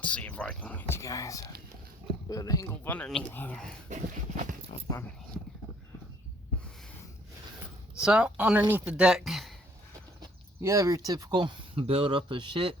Let's see if I can get you guys a good angle underneath here. So, underneath the deck, you have your typical buildup of shit.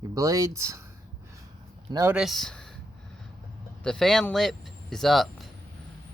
Your blades. Notice the fan lip is up.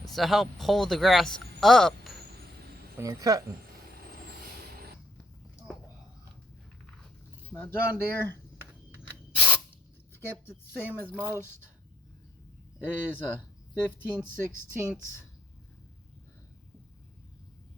It's to help pull the grass up when you're cutting. Now John Deere kept it the same as most. It is a 15/16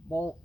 bolt.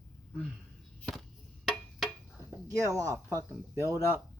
Get a lot of fucking buildup,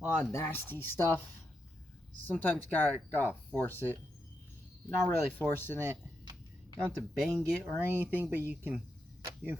a lot of nasty stuff. Sometimes you gotta force it. You're not really forcing it. You don't have to bang it or anything, but you can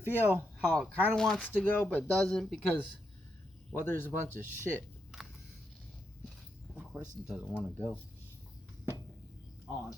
feel how it kind of wants to go, but doesn't, because, well, there's a bunch of shit. Of course it doesn't want to go on.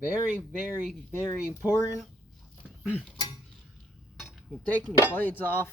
Very, very, very important. You're taking your blades off.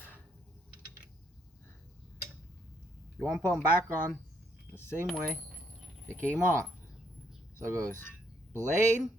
You want to put them back on the same way they came off. So it goes blade,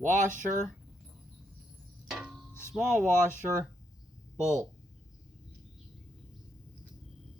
washer, small washer, bolt.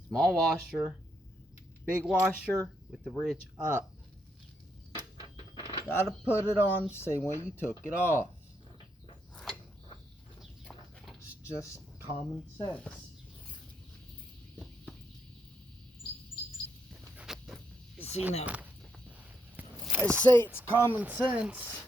Small washer, big washer with the ridge up. Gotta put it on the same way you took it off. It's just common sense. See, now, I say it's common sense,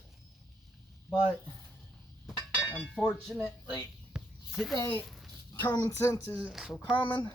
but unfortunately today common sense isn't so common.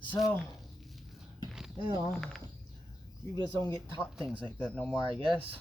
So, you know, you just don't get taught things like that no more, I guess.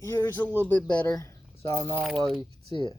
Here's a little bit better, so I don't know how well you can see it.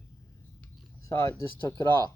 So I just took it off,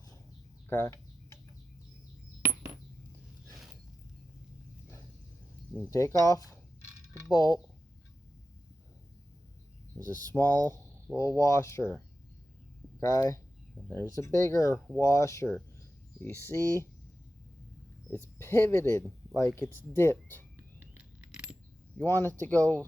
okay? You take off the bolt. There's a small little washer, okay? And there's a bigger washer. You see, it's pivoted like it's dipped. You want it to go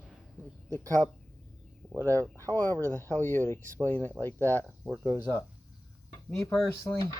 the cup, whatever, however the hell you would explain it, like that, where it goes up. Me personally,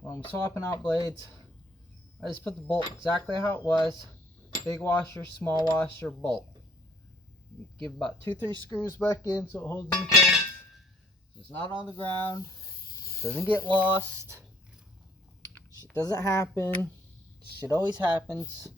when I'm swapping out blades, I just put the bolt exactly how it was. Big washer, small washer, bolt. Give about 2-3 screws back in so it holds in place. It's not on the ground. Doesn't get lost. Shit doesn't happen. Shit always happens.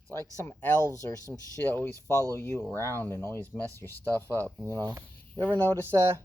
It's like some elves or some shit always follow you around and always mess your stuff up, you know? You ever notice that?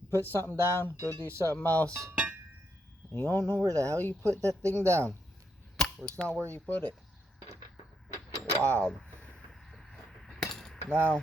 You put something down, go do something else, and you don't know where the hell you put that thing down. Or it's not where you put it. Wild. Now,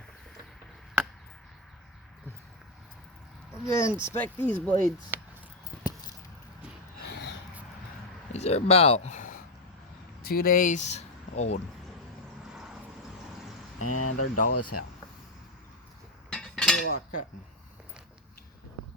we're gonna inspect these blades. These are about 2 days old, and they're dull as hell. Still a lot of cutting.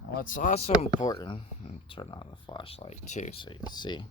What's also important, let me turn on the flashlight too so you can see,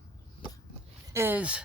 is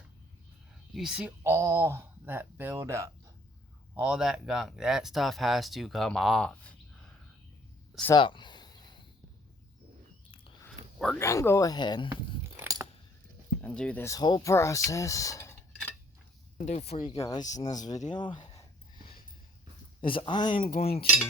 you see all that build up, all that gunk. That stuff has to come off. So we're gonna go ahead and do this whole process. What I'm gonna do for you guys in this video is I am going to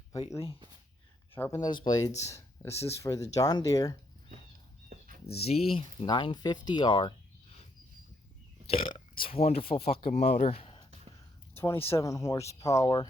completely sharpen those blades. This is for the John Deere Z950R. It's a wonderful fucking motor. 27 horsepower.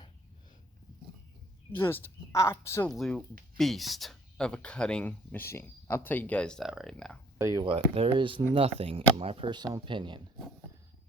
Just absolute beast of a cutting machine. I'll tell you guys that right now. Tell you what, there is nothing, in my personal opinion,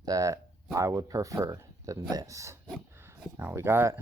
that I would prefer than this. Now we got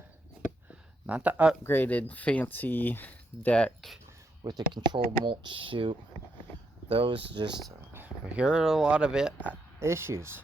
not the upgraded fancy deck with the control mulch chute those just, we hear a lot of issues.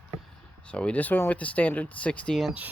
So we just went with the standard 60-inch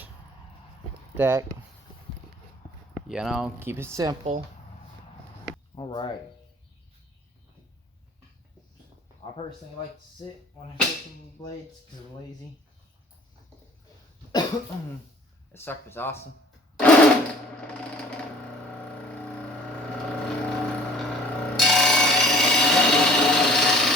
deck. You know, keep it simple. All right. I personally like to sit when I'm shaking the blades because I'm lazy. This sucker's awesome.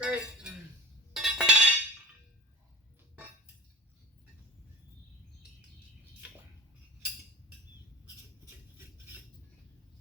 great.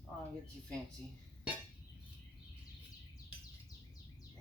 I don't get too fancy.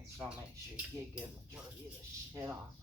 So I'll make sure you get a good majority of the shit off.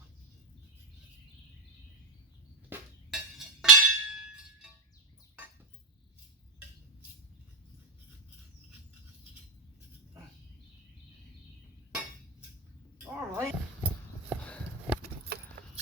Alright.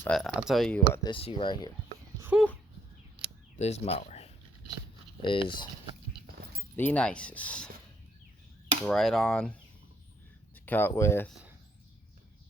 But I'll tell you what, this seat right here. Whew, this mower is the nicest. It's right on to cut with.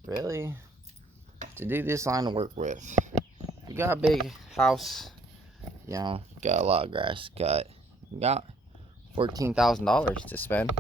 Really, to do this line of work with. You got a big house, you know, got a lot of grass to cut. You got $14,000 to spend.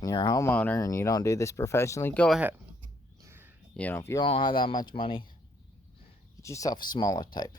And you're a homeowner and you don't do this professionally, go ahead. You know, if you don't have that much money, get yourself a smaller type.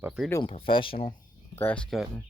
But if you're doing professional grass cutting,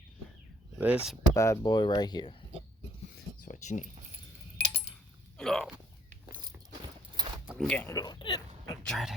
this bad boy right here is what you need. Oh. I'm getting to it. I'll try to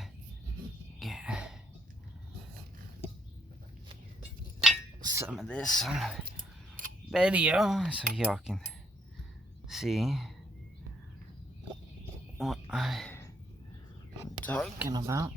get some of this on video so y'all can see what I'm talking about.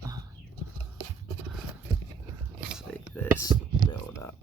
See, this build up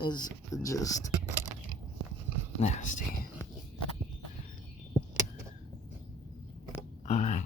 is just nasty. Alright,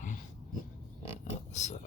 so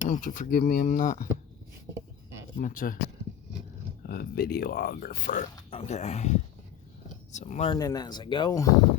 don't you forgive me, I'm not much a videographer. Okay, so I'm learning as I go.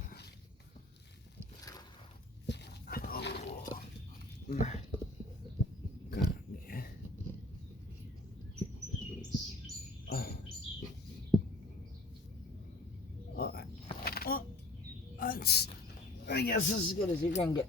I guess this is as good as you're gonna get.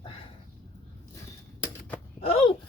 Oh!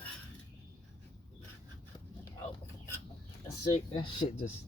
See, that shit just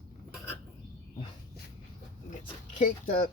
gets caked up.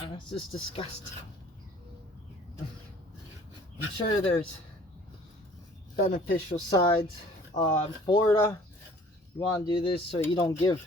And it's just disgusting. I'm sure there's beneficial sides. In Florida, you want to do this so you don't give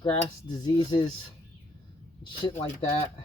grass diseases, shit like that.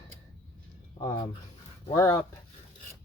We're up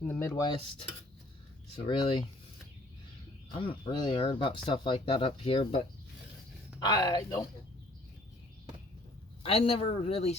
in the Midwest, so really, I haven't really heard about stuff like that up here, but I never really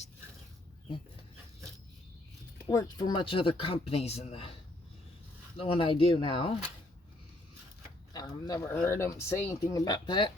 worked for much other companies than the one I do now. I've never heard them say anything about that.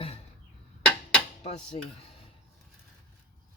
Let's see.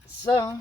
So,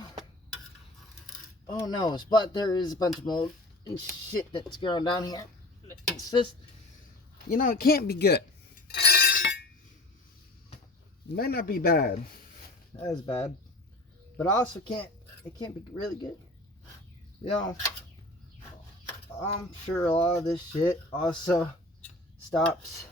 oh no, but there is a bunch of mold and shit that's growing down here. It's just, you know, it can't be good. It might not be bad, as bad, but also it can't be really good. You know, I'm sure a lot of this shit also stops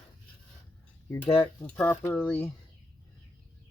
your deck from properly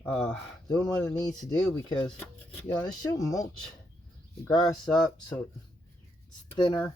doing what it needs to do, because, you know, this should mulch the grass up so it's thinner,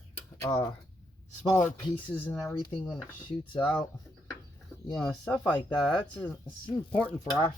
smaller pieces and everything when it shoots out. You know, stuff like that. It's important for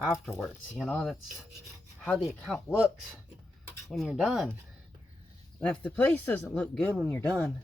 afterwards. You know, that's how the account looks when you're done. And if the place doesn't look good when you're done,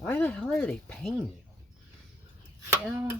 why the hell are they paying you? You know?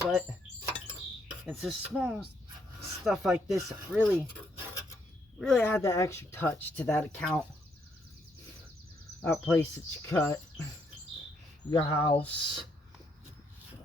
But it's just small stuff like this that really add that extra touch to that account. That place that you cut, your house,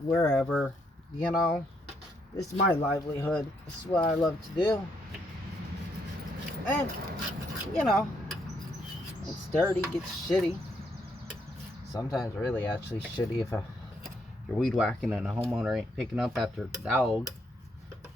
wherever, you know. This is my livelihood. This is what I love to do. And, you know, it's dirty, gets shitty. Sometimes really actually shitty if you're weed whacking and a homeowner ain't picking up after the dog.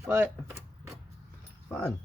But, fun.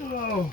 Oh.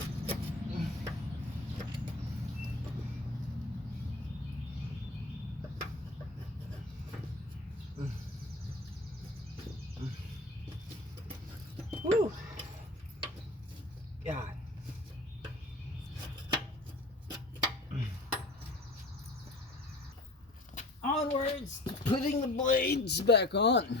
onwards to putting the blades back on.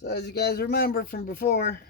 So as you guys remember from before,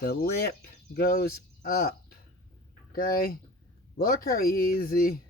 the lip goes up. Okay? Look how easy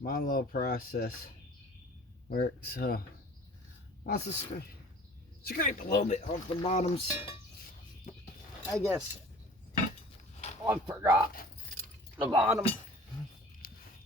my little process works. So I'll just scrape a little bit off the bottoms. I guess I forgot the bottom.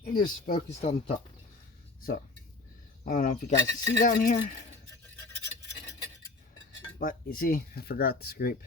I just focused on the top. So I don't know if you guys can see down here, but you see, I forgot to scrape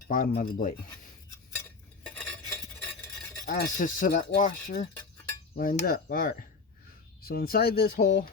the bottom of the blade. That's just so that washer lines up. Alright, so inside this hole,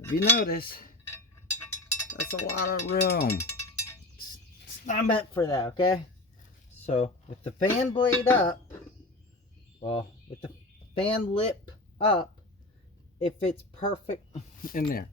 if you notice, that's a lot of room. It's not meant for that, okay? So with the fan blade up, well, with the fan lip up, it fits perfect in there.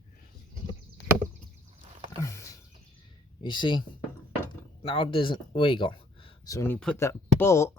You see? Now it doesn't wiggle. So when you put that bolt,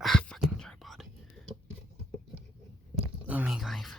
fucking tripod. Let me make life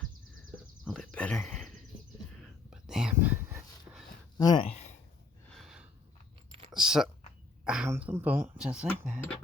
a little bit better. But damn. Alright. So I have the bolt just like that.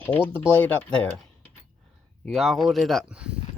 Hold the blade up there. You gotta hold it up.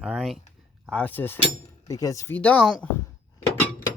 Alright. I was just, because if you don't,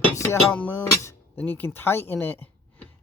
you see how it moves? Then you can tighten it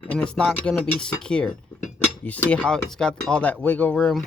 and it's not going to be secured. You see how it's got all that wiggle room?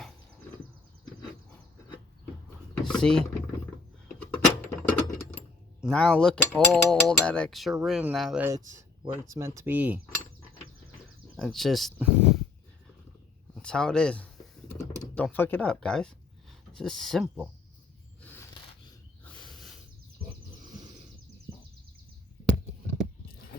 See? Now look at all that extra room now that it's where it's meant to be. It's just, that's how it is. Don't fuck it up, guys. It's just simple.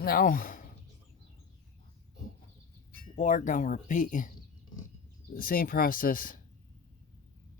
Now, we're going to repeat the same process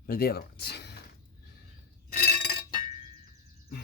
for the other ones. Make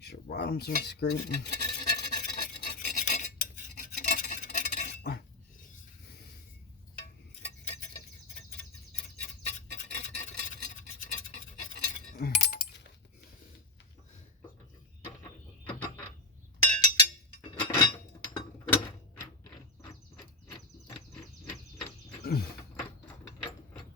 sure bottoms are scraping.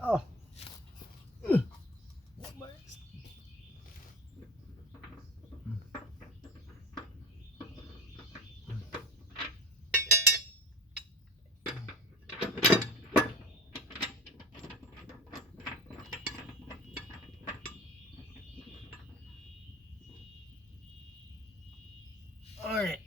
Oh. All right.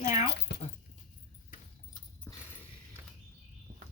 Now,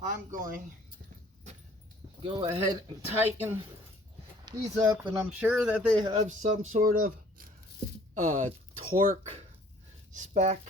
I'm going to go ahead and tighten these up, and I'm sure that they have some sort of torque spec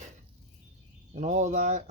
and all that,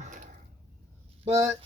but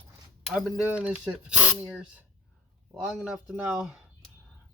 I've been doing this shit for 10 years, long enough to know,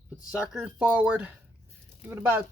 put the sucker forward, give it about a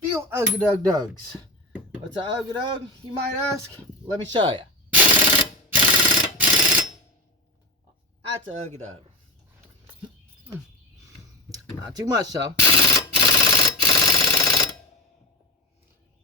few ugga-dug-dugs. What's an ugga-dug, you might ask? Let me show you. That's an ugga-dug. Not too much though.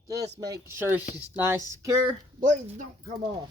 Just make sure she's nice, secure. Blades don't come off.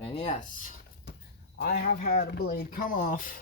And yes, I have had a blade come off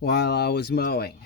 while I was mowing.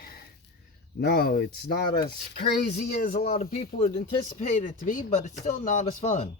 No, it's not as crazy as a lot of people would anticipate it to be, but it's still not as fun.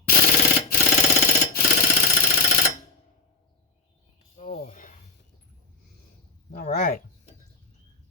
Oh. Alright.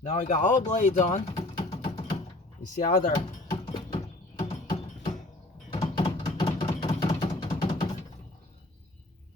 Now we got all blades on. You see how they're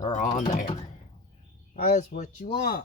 on there. That's what you want.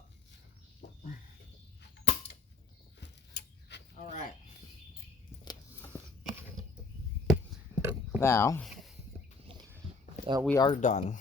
All right. Now, we are done.